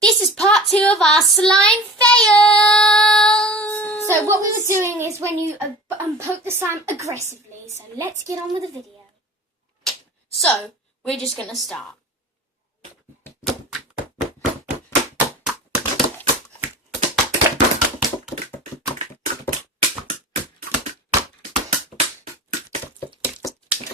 This is part 2 of our slime fail. So what we were doing is when you poke the slime aggressively. So let's get on with the video. So, we're just going to start.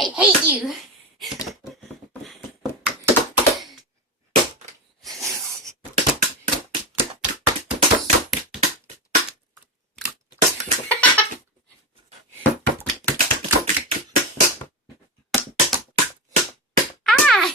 I hate you.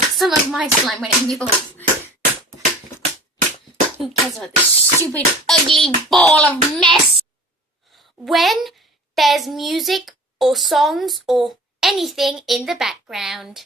Some of my slime went in yours. Who cares about this stupid, ugly ball of mess? When there's music or songs or anything in the background.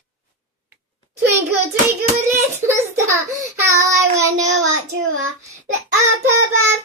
Twinkle, twinkle, little star, how I wonder what you are. Up above,